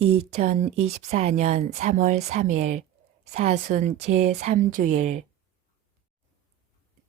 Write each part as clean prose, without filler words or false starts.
2024년 3월 3일 사순 제3주일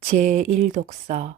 제1독서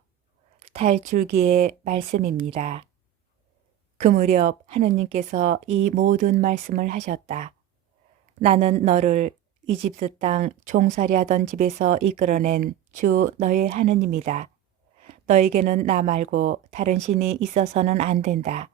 탈출기의 말씀입니다. 그 무렵 하느님께서 이 모든 말씀을 하셨다. 나는 너를 이집트 땅 종살이하던 집에서 이끌어낸 주 너의 하느님이다. 너에게는 나 말고 다른 신이 있어서는 안 된다.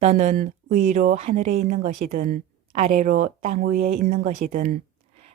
너는 위로 하늘에 있는 것이든 아래로 땅 위에 있는 것이든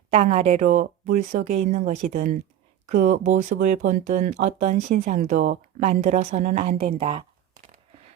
땅 아래로 물 속에 있는 것이든 그 모습을 본뜬 어떤 신상도 만들어서는 안 된다.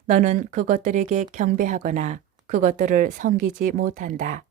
너는 그것들에게 경배하거나 그것들을 섬기지 못한다.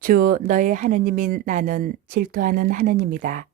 주 너의 하느님인 나는 질투하는 하느님이다.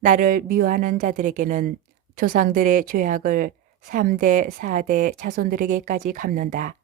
나를 미워하는 자들에게는 조상들의 죄악을 3대 4대 자손들에게까지 갚는다.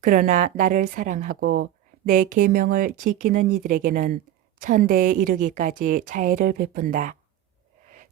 그러나 나를 사랑하고 내 계명을 지키는 이들에게는 천대에 이르기까지 자애를 베푼다.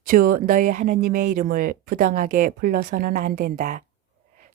주 너의 하느님의 이름을 부당하게 불러서는 안 된다.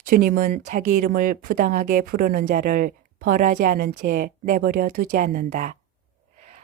주님은 자기 이름을 부당하게 부르는 자를 벌하지 않은 채 내버려 두지 않는다.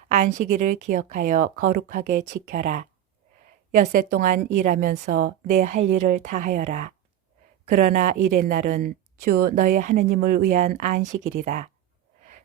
안식일을 기억하여 거룩하게 지켜라. 엿새 동안 일하면서 내 할 일을 다하여라. 그러나 이렛날은 주 너의 하느님을 위한 안식일이다.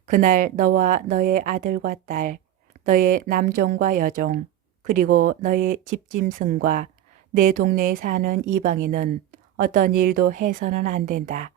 그날 너와 너의 아들과 딸, 너의 남종과 여종, 그리고 너의 집짐승과 내 동네에 사는 이방인은 어떤 일도 해서는 안 된다.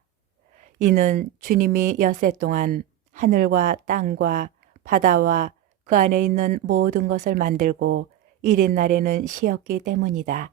이는 주님이 엿새 동안 하늘과 땅과 바다와 그 안에 있는 모든 것을 만들고 이렛날에는 쉬었기 때문이다.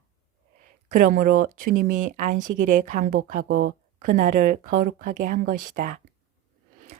그러므로 주님이 안식일에 강복하고 그날을 거룩하게 한 것이다.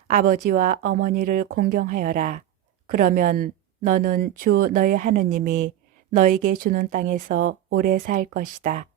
아버지와 어머니를 공경하여라. 그러면 너는 주 너의 하느님이 너에게 주는 땅에서 오래 살 것이다.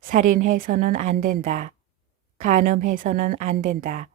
살인해서는 안 된다. 간음해서는 안 된다.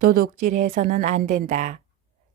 도둑질해서는 안 된다.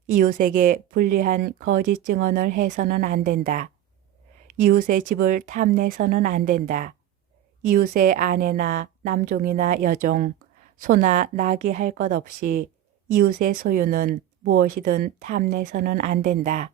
이웃에게 불리한 거짓 증언을 해서는 안 된다. 이웃의 집을 탐내서는 안 된다. 이웃의 아내나 남종이나 여종, 소나 나귀 할 것 없이 이웃의 소유는 무엇이든 탐내서는 안 된다.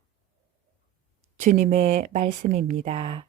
주님의 말씀입니다.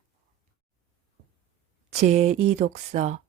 제2독서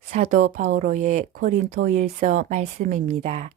사도 바오로의 고린토일서 말씀입니다.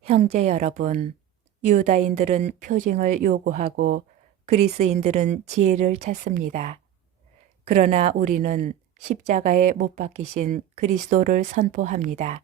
형제 여러분, 유다인들은 표징을 요구하고 그리스인들은 지혜를 찾습니다. 그러나 우리는 십자가에 못 박히신 그리스도를 선포합니다.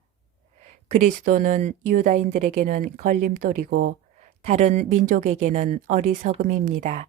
그리스도는 유다인들에게는 걸림돌이고 다른 민족에게는 어리석음입니다.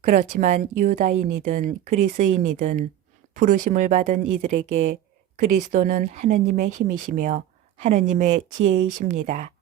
그렇지만 유다인이든 그리스인이든 부르심을 받은 이들에게 그리스도는 하느님의 힘이시며 하느님의 지혜이십니다.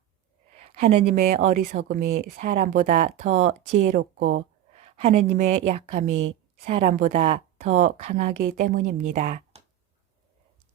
하느님의 어리석음이 사람보다 더 지혜롭고 하느님의 약함이 사람보다 더 강하기 때문입니다.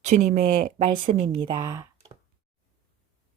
주님의 말씀입니다.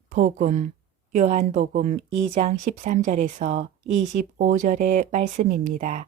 복음, 요한복음 2장 13절에서 25절의 말씀입니다.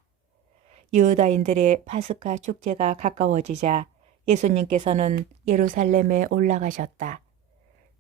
유다인들의 파스카 축제가 가까워지자 예수님께서는 예루살렘에 올라가셨다.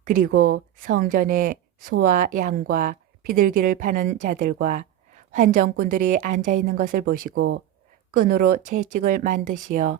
그리고 성전에 소와 양과 비둘기를 파는 자들과 환전꾼들이 앉아 있는 것을 보시고 끈으로 채찍을 만드시어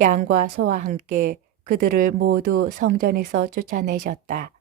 양과 소와 함께 그들을 모두 성전에서 쫓아내셨다.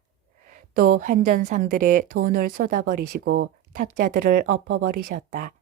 또 환전상들의 돈을 쏟아버리시고 탁자들을 엎어버리셨다.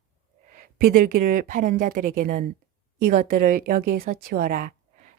비둘기를 파는 자들에게는 이것들을 여기에서 치워라.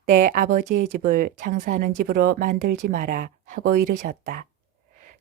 내 아버지의 집을 장사하는 집으로 만들지 마라 하고 이르셨다.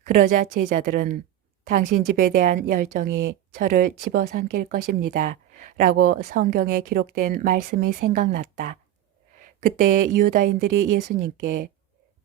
그러자 제자들은 당신 집에 대한 열정이 저를 집어삼킬 것입니다. 라고 성경에 기록된 말씀이 생각났다. 그때 유다인들이 예수님께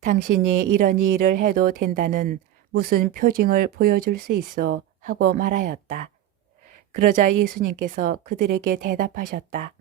당신이 이런 일을 해도 된다는 무슨 표징을 보여줄 수 있어 하고 말하였다. 그러자 예수님께서 그들에게 대답하셨다.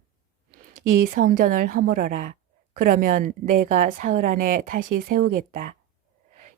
이 성전을 허물어라. 그러면 내가 사흘 안에 다시 세우겠다.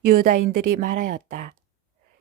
유다인들이 말하였다.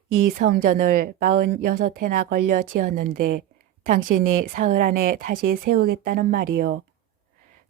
이 성전을 46해나 걸려 지었는데 당신이 사흘 안에 다시 세우겠다는 말이요.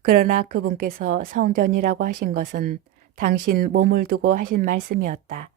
그러나 그분께서 성전이라고 하신 것은 당신 몸을 두고 하신 말씀이었다.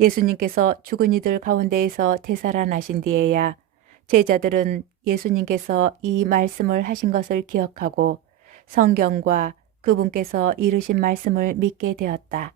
예수님께서 죽은 이들 가운데에서 되살아나신 뒤에야 제자들은 예수님께서 이 말씀을 하신 것을 기억하고 성경과 그분께서 이루신 말씀을 믿게 되었다.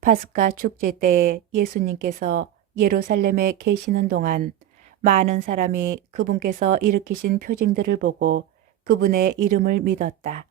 파스카 축제 때에 예수님께서 예루살렘에 계시는 동안 많은 사람이 그분께서 일으키신 표징들을 보고 그분의 이름을 믿었다.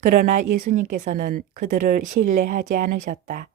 그러나 예수님께서는 그들을 신뢰하지 않으셨다.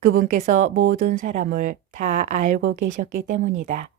그분께서 모든 사람을 다 알고 계셨기 때문이다.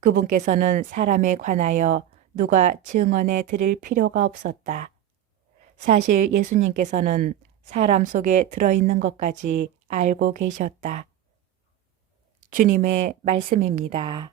그분께서는 사람에 관하여 누가 증언해 드릴 필요가 없었다. 사실 예수님께서는 사람 속에 들어있는 것까지 알고 계셨다. 주님의 말씀입니다.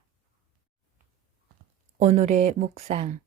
오늘의 묵상.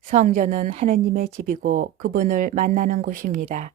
성전은 하느님의 집이고 그분을 만나는 곳입니다.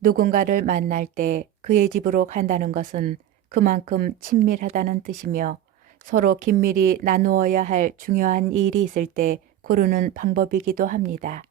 누군가를 만날 때 그의 집으로 간다는 것은 그만큼 친밀하다는 뜻이며 서로 긴밀히 나누어야 할 중요한 일이 있을 때 고르는 방법이기도 합니다.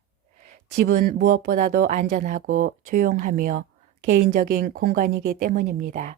집은 무엇보다도 안전하고 조용하며 개인적인 공간이기 때문입니다.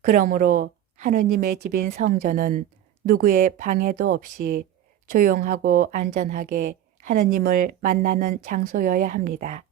그러므로 하느님의 집인 성전은 누구의 방해도 없이 조용하고 안전하게 하느님을 만나는 장소여야 합니다.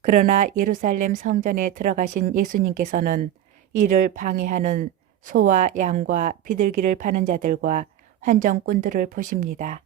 그러나 예루살렘 성전에 들어가신 예수님께서는 이를 방해하는 소와 양과 비둘기를 파는 자들과 환전꾼들을 보십니다.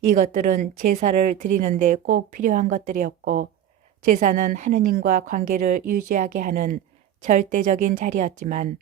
이것들은 제사를 드리는데 꼭 필요한 것들이었고 제사는 하느님과 관계를 유지하게 하는 절대적인 자리였지만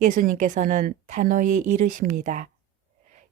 예수님께서는 단호히 이르십니다.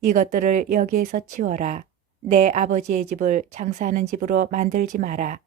이것들을 여기에서 치워라. 내 아버지의 집을 장사하는 집으로 만들지 마라.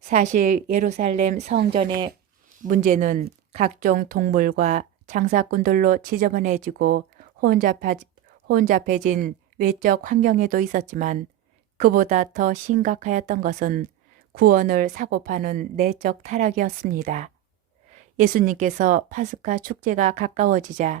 사실 예루살렘 성전의 문제는 각종 동물과 장사꾼들로 지저분해지고 혼잡해진 외적 환경에도 있었지만 그보다 더 심각하였던 것은 구원을 사고파는 내적 타락이었습니다. 예수님께서 파스카 축제가 가까워지자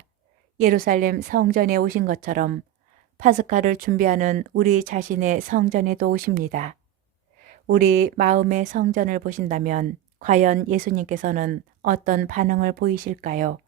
예루살렘 성전에 오신 것처럼 파스카를 준비하는 우리 자신의 성전에도 오십니다. 우리 마음의 성전을 보신다면 과연 예수님께서는 어떤 반응을 보이실까요?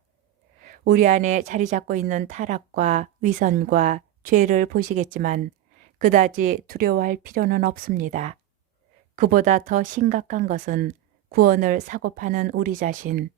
우리 안에 자리 잡고 있는 타락과 위선과 죄를 보시겠지만 그다지 두려워할 필요는 없습니다. 그보다 더 심각한 것은 구원을 사고파는 우리 자신,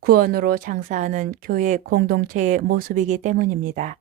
구원으로 장사하는 교회 공동체의 모습이기 때문입니다.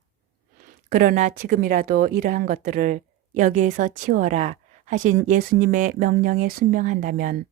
그러나 지금이라도 이러한 것들을 여기에서 치워라 하신 예수님의 명령에 순명한다면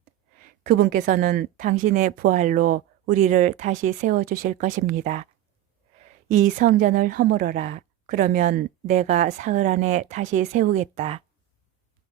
그분께서는 당신의 부활로 우리를 다시 세워주실 것입니다. 이 성전을 허물어라. 그러면 내가 사흘 안에 다시 세우겠다.